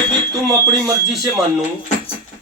कि भी तुम अपनी मर्जी से मानो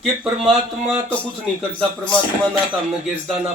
कि परमात्मा तो कुछ नहीं करता, परमात्मा ना काम न गिरता, ना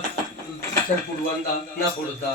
सिर फुड़वांदा, ना फुड़ता।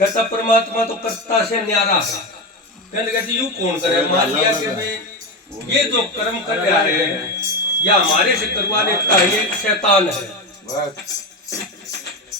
कहता परमात्मा तो करता से न्यारा है। कहने कहते यूं कौन करे, मान लिया कि भाई ये जो कर्म कर रहा है या हमारे से करवा लेता है, ये शैतान है।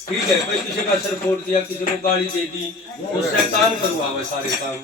ठीक है भाई, किसी का सिर फोड़ दिया, किसी को गाली दे दी, वो शैतान करवावे सारे काम।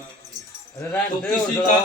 तो किसी का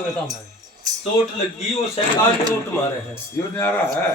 चोट लगी, वो शैतान चोट मारे है, यो न्यारा है।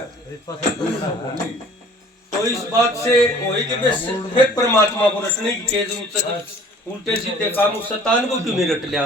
तो इस बात से वही कि फिर परमात्मा को रटने की जरूरत, उल्टे सीधे काम उस शैतान को क्यों नहीं रट लिया,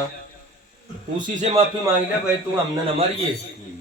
उसी से माफी मांग लिया, भाई तू हमने न मारिए,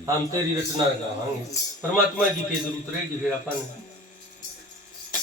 हम तेरी रचना लगाएंगे। परमात्मा की क्या जरूरत रहेगी फिर अपन।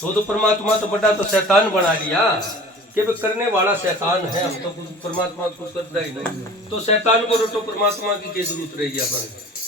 तो परमात्मा तो बड़ा तो शैतान बना लिया कि करने वाला शैतान है, हम तो परमात्मा को करता ही नहीं। तो शैतान को रटो, परमात्मा की क्या जरूरत रहेगी अपन,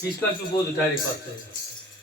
इसका क्यों बोझ उठा रही बात है।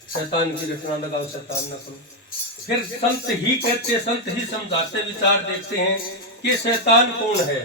शैतान की रचना लगाओ, शैतान न करो। फिर संत ही कहते, संत ही समझाते, विचार देते हैं कि शैतान कौन है।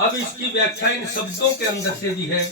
अब इसकी व्याख्या इन शब्दों के अंदर से भी है।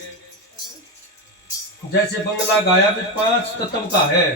जैसे बंगला गाया भी 5 तत्व का है,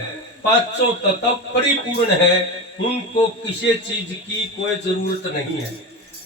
5 तत्व परिपूर्ण है, उनको किसी चीज की कोई जरूरत नहीं है।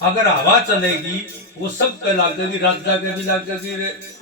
अगर हवा चलेगी वो सब के लागेगी, राजा के भी लागेगी,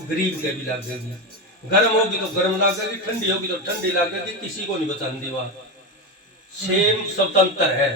गरीब के भी लागेगी। गर्म होगी तो गर्म लागेगी, ठंडी होगी तो ठंडी लागेगी, किसी को नहीं बचाने दीवा। सेम स्वतंत्र है।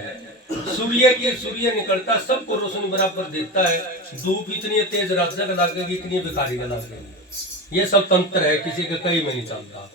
सूर्य निकलता, सबको रोशनी बराबर देता है। धूप इतनी तेज राजा का लागेगी, इतनी भिखारी का लागेगी। ये स्वतंत्र है, किसी के कहीं में नहीं चलता।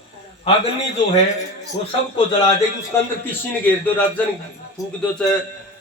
अग्नि जो है वो सबको जला देगी, उसके अंदर किसी ने घेर दो, राजा ने फूक दो, चाहे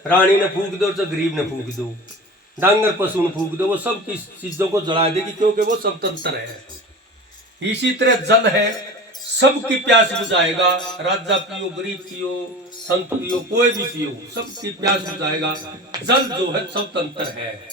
रानी ने फूक दो, चाहे गरीब ने फूक दो, डांगर पशु ने फूक दो, वो सब चीजों को जला देगी, क्योंकि वो स्वतंत्र है। इसी तरह जल है, सबकी प्यास बुझाएगा, राजा पियो, गरीब पियो, संत पियो, कोई भी पियो, सबकी प्यास बुझाएगा। जल जो है स्वतंत्र है,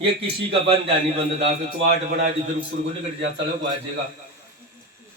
ये किसी का बंद नहीं बंदा, क्वाट बना दी फिर ऊपर को निकल जाता है।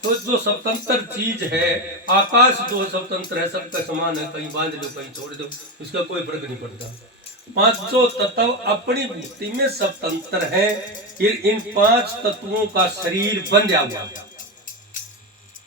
तो जो स्वतंत्र चीज है, आकाश जो स्वतंत्र है, सबका समान है, कहीं बांध लो कहीं छोड़ दो, इसका कोई फर्क नहीं पड़ता। 5 तत्व अपनी मुक्ति में स्वतंत्र है। फिर इन 5 तत्वों का शरीर बन जाएगा।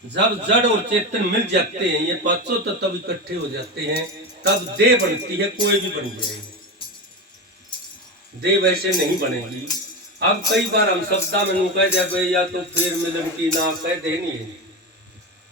जब जड़ और चेतन मिल जाते हैं, ये 5 तत्व इकट्ठे हो जाते हैं, तब देह बनती है। कोई भी बन जाएगी, देह वैसे नहीं बनेगी। अब कई बार हम शब्दा में कह जाए या तो फिर मिलन की ना कह देनी है।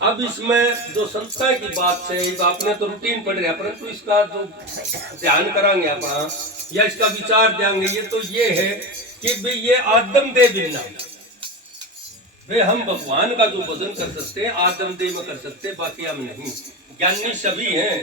अब इसमें जो संस्था की बात है, आपने तो रूटीन पढ़ रहा, परंतु इसका जो ध्यान करांगे आप या इसका विचार देंगे, ये तो ये है कि भाई ये आदम देह बिना वे हम भगवान का जो भजन कर सकते हैं, आदम देह में कर सकते हैं, बाकी हम नहीं। ज्ञानी सभी हैं,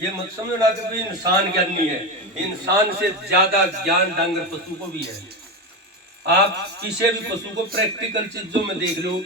ये मत समझना कि भाई इंसान ज्ञानी है। इंसान से ज्यादा ज्ञान डांगर पशु को भी है। आप किसी भी पशु को प्रैक्टिकल चीजों में देख लो,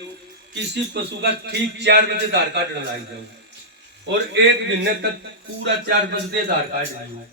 किसी पशु का ठीक 4 बजे धार काट लाई जाओ और 1 महीने तक पूरा 4 बजे धार काट लो,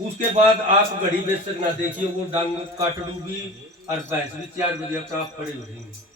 उसके बाद आप घड़ी बेशक ना देखिए, वो डांग काट डूबी और भैंस भी 4 बजे अपना आप खड़े हो जाएंगे।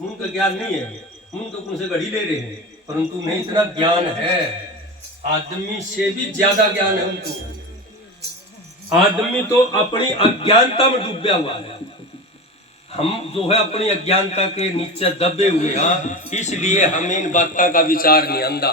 उनका ज्ञान नहीं है, उन तो उनसे घड़ी ले रहे हैं, परंतु उन्हें इतना ज्ञान है, आदमी से भी ज्यादा ज्ञान है उनको। आदमी तो अपनी अज्ञानता में डूबा हुआ है, हम जो है अपनी अज्ञानता के नीचे दबे हुए हैं, इसलिए हमें इन बातों का विचार नहीं आंदा।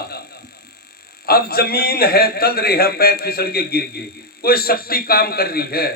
अब जमीन है, तल रही है, पैर फिसल के गिर गए, कोई शक्ति काम कर रही है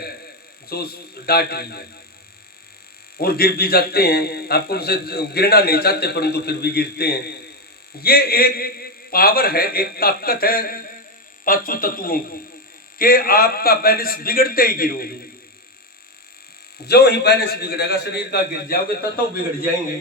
जो डांट रही है और गिर भी जाते हैं। आपको उनसे गिरना नहीं चाहते परंतु फिर भी गिरते हैं। ये एक पावर है, एक ताकत है 5 तत्वों की, कि आपका बैलेंस बिगड़ते ही गिरोगे। जो ही बैलेंस बिगड़ेगा शरीर का, गिर जाओगे तत्व बिगड़ जाएंगे।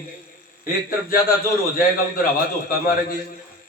एक तरफ ज्यादा जोर हो जाएगा, उधर हवा धोखा मारेगी,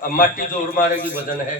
अब माटी जोर मारेगी, वजन है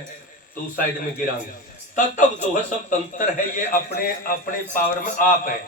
तो उस साइड में गिराएंगे। तत्व जो है सब तंत्र है, ये अपने अपने पावर में आप है,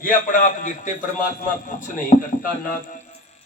ये अपना आप गिरते। परमात्मा कुछ नहीं करता, ना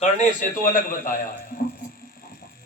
करने से तो अलग बताया है,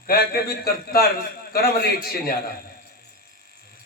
कह के भी करता कर्म रेख से न्यारा है।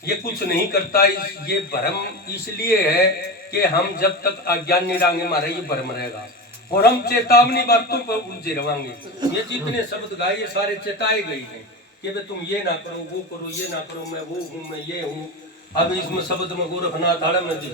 ये कुछ नहीं करता, ये भ्रम इसलिए है कि हम जब तक अज्ञान नहीं रहेंगे हमारा ये भ्रम रहेगा और हम चेतावनी बातों पर उलझे रहेंगे। ये जितने शब्द गाए ये सारे चेताए गए हैं कि भाई तुम ये ना करो, वो करो, ये ना करो, मैं वो हूँ, मैं ये हूँ। अब इसमें शब्द में गोरखनाथ आड़म नदी,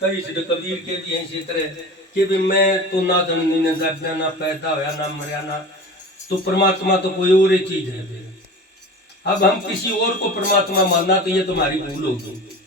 कई से कबीर के भी हैं इसी तरह, कि भी मैं तो ना जननी ने जाना, ना पैदा होया, ना मरिया, ना तो परमात्मा तो कोई और ही चीज है। फिर अब हम किसी और को परमात्मा मानना तो ये तुम्हारी भूल होगी।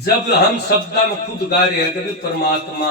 जब हम शब्द में खुद गा रहे हैं कि परमात्मा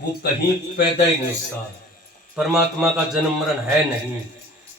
वो कहीं पैदा ही नहीं होता, परमात्मा का जन्म मरण है नहीं,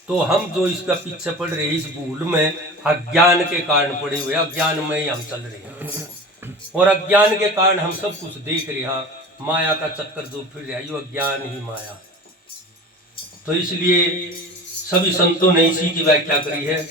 तो हम जो इसका पीछे पड़ रहे हैं इस भूल में अज्ञान के कारण पड़े हुए, अज्ञान में ही हम चल रहे हैं और अज्ञान के कारण हम सब कुछ देख रहे हैं। माया का चक्कर जो फिर रहा है ये अज्ञान ही माया। तो इसलिए सभी संतों ने इसी की व्याख्या करी है।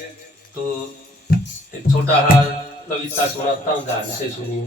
तो एक छोटा हाल कविता सुनाता हूँ, ध्यान से सुनिए।